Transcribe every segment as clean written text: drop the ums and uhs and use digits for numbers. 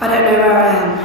I don't know where I am.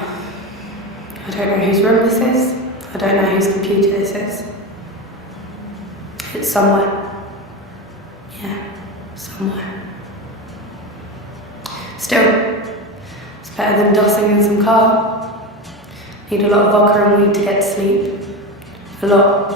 I don't know whose room this is. I don't know whose computer this is. It's somewhere. Yeah, somewhere. Still, it's better than dossing in some car. Need a lot of vodka and weed to get to sleep. A lot.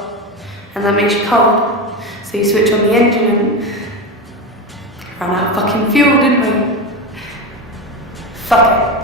And that makes you cold. So you switch on the engine and ran out of fucking fuel, didn't we? Fuck it.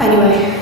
Anyway,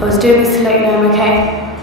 I was doing this to let you know I'm okay,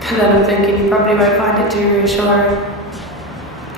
but then I'm thinking you probably won't find it too reassuring.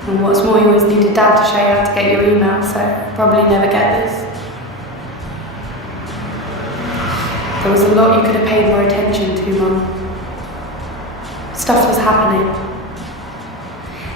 And what's more, you always need a dad to show you how to get your email, so I'll probably never get this. There was a lot you could have paid more attention to, Mum. Stuff was happening.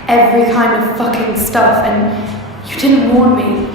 Every kind of fucking stuff, and you didn't warn me.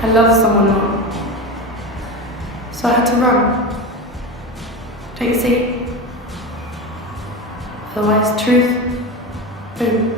I love someone, Mum. So I had to run. Don't you see? Otherwise, truth, boom.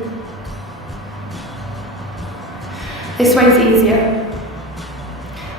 This way's easier.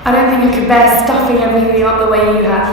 I don't think I could bear stuffing everything up the way you have.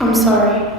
I'm sorry.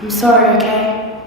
I'm sorry, okay?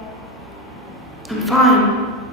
I'm fine.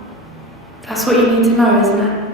That's what you need to know, isn't it?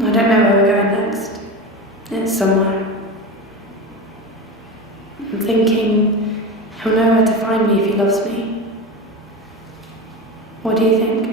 I don't know where we're going next. It's somewhere. I'm thinking he'll know where to find me if he loves me. What do you think?